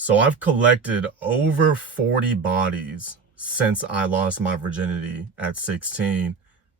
So I've collected over 40 bodies since I lost my virginity at 16.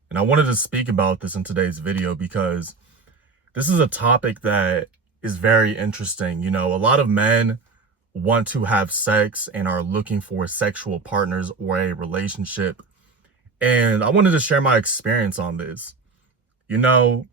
And I wanted to speak about this in today's video because this is a topic that is very interesting. You know, a lot of men want to have sex and are looking for sexual partners or a relationship. And I wanted to share my experience on this. You know,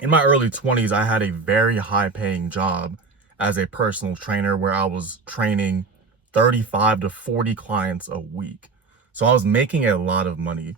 in my early 20s, I had a very high paying job as a personal trainer where I was training 35 to 40 clients a week. So I was making a lot of money.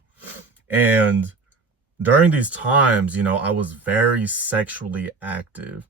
And during these times, you know, I was very sexually active.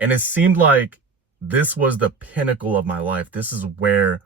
And it seemed like this was the pinnacle of my life. This is where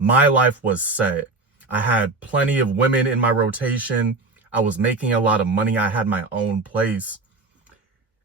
my life was set. I had plenty of women in my rotation. I was making a lot of money. I had my own place.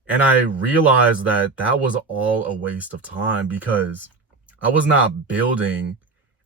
And I realized that that was all a waste of time because I was not building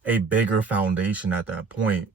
a bigger foundation at that point.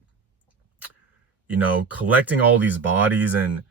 You know, collecting all these bodies and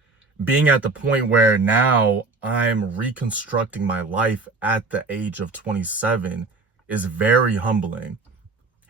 being at the point where now I'm reconstructing my life at the age of 27 is very humbling.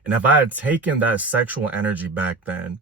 And if I had taken that sexual energy back then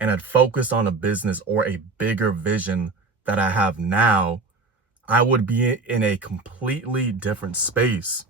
and had focused on a business or a bigger vision that I have now, I would be in a completely different space.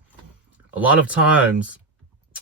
A lot of times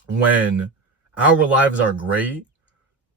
when our lives are great,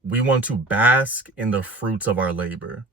we want to bask in the fruits of our labor,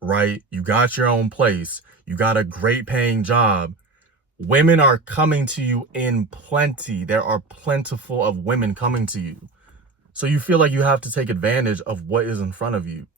right? You got your own place. You got a great paying job. Women are coming to you in plenty. There are plentiful of women coming to you. So you feel like you have to take advantage of what is in front of you.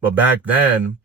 But back then,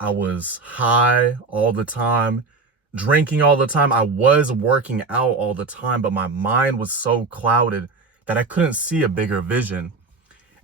I was high all the time, drinking all the time. I was working out all the time, but my mind was so clouded that I couldn't see a bigger vision.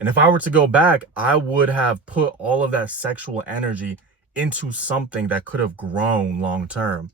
And if I were to go back, I would have put all of that sexual energy into something that could have grown long term.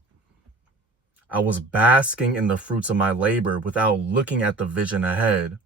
I was basking in the fruits of my labor without looking at the vision ahead.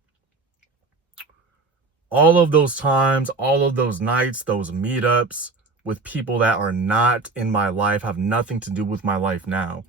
All of those times, all of those nights, those meetups, with people that are not in my life, have nothing to do with my life now.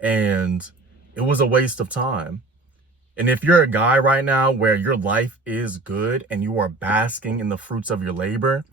And it was a waste of time. And if you're a guy right now where your life is good and you are basking in the fruits of your labor,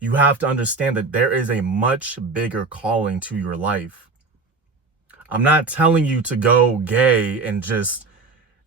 you have to understand that there is a much bigger calling to your life. I'm not telling you to go gay and just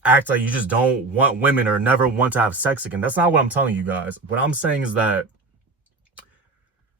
act like you just don't want women or never want to have sex again. That's not what I'm telling you guys. What I'm saying is that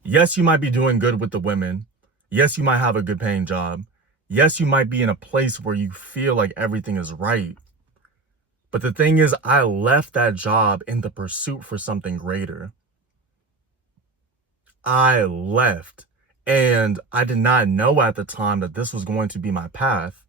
yes, you might be doing good with the women. Yes, you might have a good paying job. Yes, you might be in a place where you feel like everything is right. But the thing is, I left that job in the pursuit for something greater. I left, and I did not know at the time that this was going to be my path.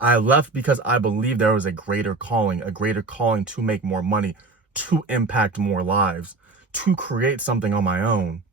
I left because I believed there was a greater calling to make more money, to impact more lives, to create something on my own.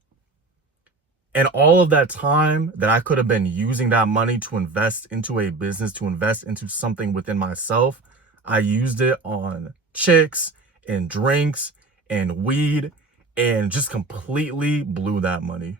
And all of that time that I could have been using that money to invest into a business, to invest into something within myself, I used it on chicks and drinks and weed and just completely blew that money.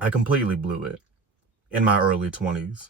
I completely blew it in my early 20s.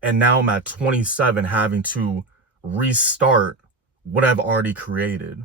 And now I'm at 27 having to restart what I've already created.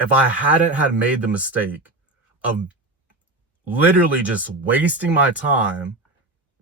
If I hadn't had made the mistake of literally just wasting my time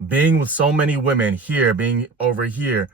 being with so many women here, being over here,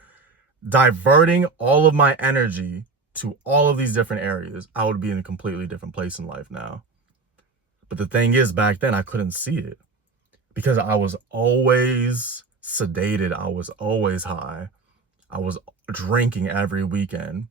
diverting all of my energy to all of these different areas, I would be in a completely different place in life now. But the thing is, back then I couldn't see it because I was always sedated. I was always high. I was drinking every weekend.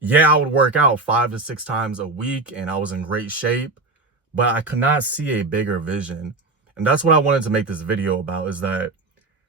Yeah, I would work out 5 to 6 times a week and I was in great shape, but I could not see a bigger vision. And that's what I wanted to make this video about, is that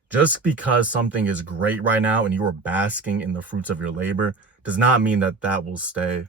just because something is great right now and you are basking in the fruits of your labor does not mean that that will stay.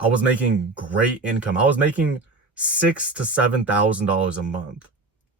I was making great income. I was making $6,000 to $7,000 a month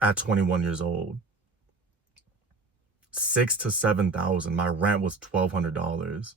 at 21 years old. 6,000 to 7,000. My rent was $1,200.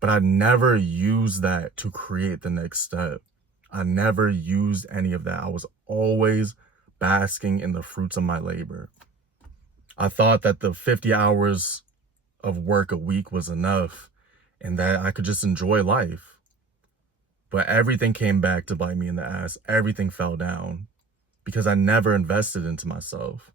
But I never used that to create the next step. I never used any of that. I was always basking in the fruits of my labor. I thought that the 50 hours of work a week was enough and that I could just enjoy life. But everything came back to bite me in the ass. Everything fell down because I never invested into myself.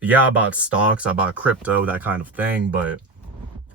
Yeah, I bought stocks, I bought crypto, that kind of thing, but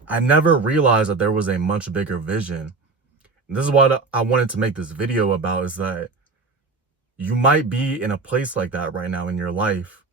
I never realized that there was a much bigger vision. And this is what I wanted to make this video about, is that you might be in a place like that right now in your life,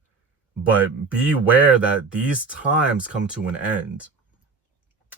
but beware that these times come to an end.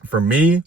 For me,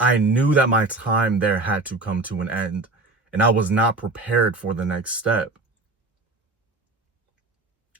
I knew that my time there had to come to an end, and I was not prepared for the next step.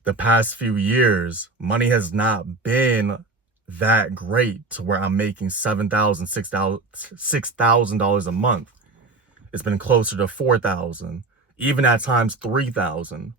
The past few years, money has not been that great to where I'm making $7,000, $6,000 a month. It's been closer to $4,000, even at times $3,000.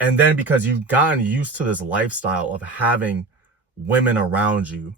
And then because you've gotten used to this lifestyle of having women around you,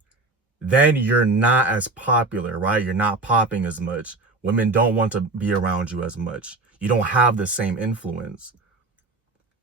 then you're not as popular, right? You're not popping as much. Women don't want to be around you as much. You don't have the same influence.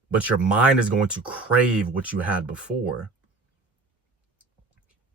But your mind is going to crave what you had before.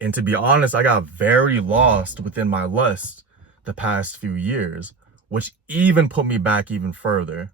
And to be honest, I got very lost within my lust the past few years, which even put me back even further.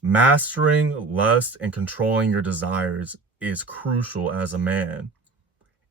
Mastering lust and controlling your desires is crucial as a man.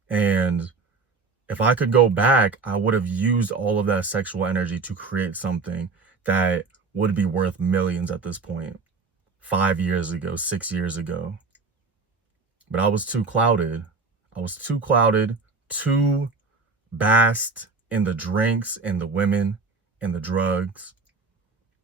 And if I could go back, I would have used all of that sexual energy to create something that would be worth millions at this point. 5 years ago, 6 years ago. But I was too clouded. I was too clouded, too basked in the drinks and the women and the drugs.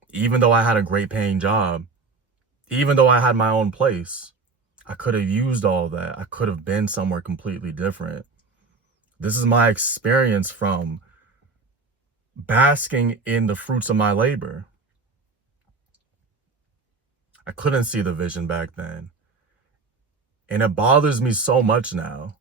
Even though I had a great paying job, even though I had my own place, I could have used all that. I could have been somewhere completely different. This is my experience from basking in the fruits of my labor. I couldn't see the vision back then. And it bothers me so much now.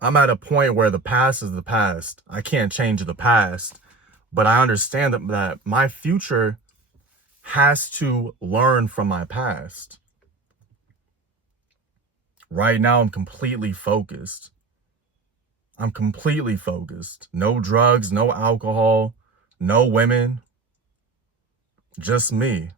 I'm at a point where the past is the past. I can't change the past, but I understand that my future has to learn from my past. Right now, I'm completely focused. I'm completely focused. No drugs, no alcohol, no women, just me.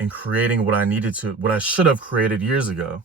And creating what I should have created years ago.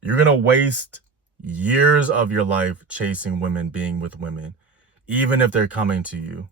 You're going to waste years of your life chasing women, being with women, even if they're coming to you.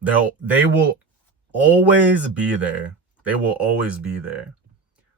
They will always be there. They will always be there.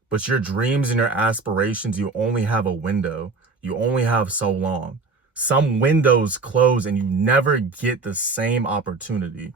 But your dreams and your aspirations, you only have a window. You only have so long. Some windows close and you never get the same opportunity.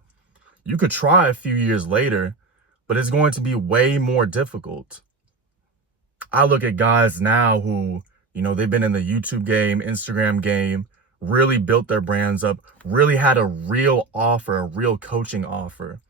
You could try a few years later, but it's going to be way more difficult. I look at guys now who, they've been in the YouTube game, Instagram game, really built their brands up, really had a real offer, a real coaching offer.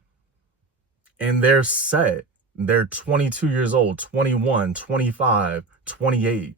And they're set. They're 22 years old, 21, 25, 28.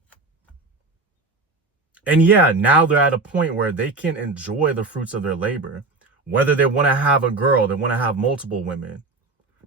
And yeah, now they're at a point where they can enjoy the fruits of their labor. Whether they want to have a girl, they want to have multiple women.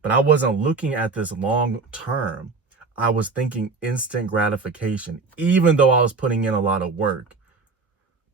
But I wasn't looking at this long term. I was thinking instant gratification, even though I was putting in a lot of work.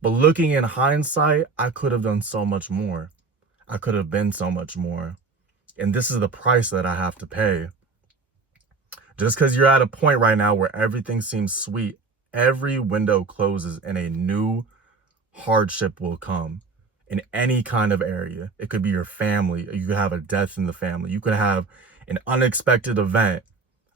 But looking in hindsight, I could have done so much more. I could have been so much more. And this is the price that I have to pay. Just because you're at a point right now where everything seems sweet, every window closes and a new hardship will come. In any kind of area. It could be your family. You could have a death in the family. You could have an unexpected event,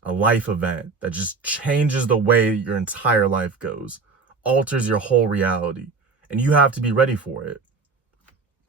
a life event that just changes the way your entire life goes, alters your whole reality, and you have to be ready for it.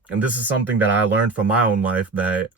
And this is something that I learned from my own life, that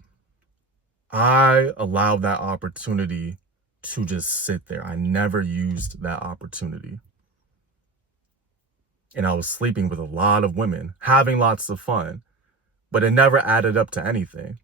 I allowed that opportunity to just sit there. I never used that opportunity. And I was sleeping with a lot of women, having lots of fun, but it never added up to anything.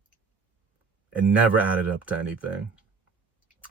It never added up to anything.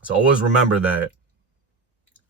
So always remember that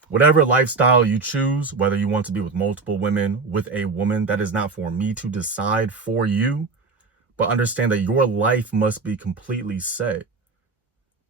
whatever lifestyle you choose, whether you want to be with multiple women, with a woman, that is not for me to decide for you, but understand that your life must be completely set.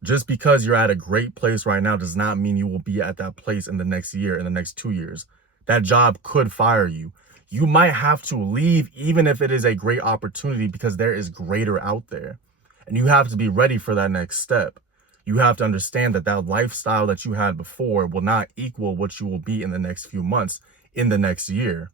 Just because you're at a great place right now does not mean you will be at that place in the next year, in the next 2 years. That job could fire you. You might have to leave even if it is a great opportunity, because there is greater out there. And you have to be ready for that next step. You have to understand that that lifestyle that you had before will not equal what you will be in the next few months, in the next year.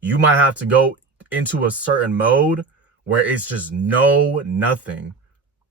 You might have to go into a certain mode where it's just nothing.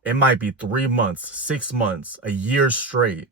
It might be 3 months, 6 months, a year straight.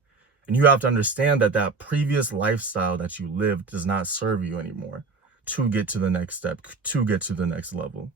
And you have to understand that that previous lifestyle that you lived does not serve you anymore to get to the next step, to get to the next level.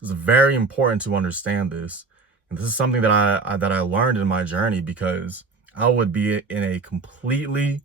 It's very important to understand this. And this is something that I learned in my journey, because I would be in a completely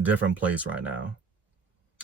different place right now.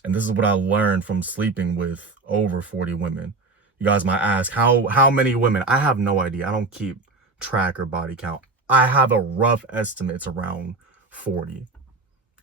And this is what I learned from sleeping with over 40 women. You guys might ask, how many women? I have no idea. I don't keep track or body count. I have a rough estimate. It's around 40.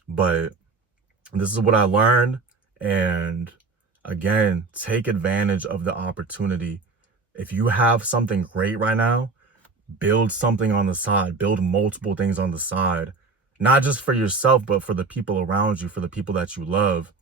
But this is what I learned. And again, take advantage of the opportunity. If you have something great right now, build something on the side. Build multiple things on the side. Not just for yourself, but for the people around you, for the people that you love.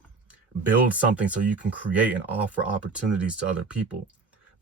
Build something so you can create and offer opportunities to other people.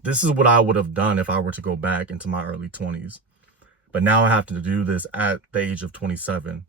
This is what I would have done if I were to go back into my early 20s. But now I have to do this at the age of 27.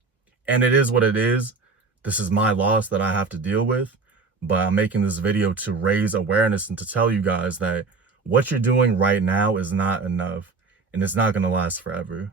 And it is what it is. This is my loss that I have to deal with. But I'm making this video to raise awareness and to tell you guys that what you're doing right now is not enough. And it's not going to last forever.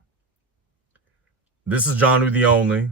This is John Woo the Only.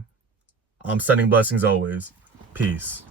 I'm sending blessings always. Peace.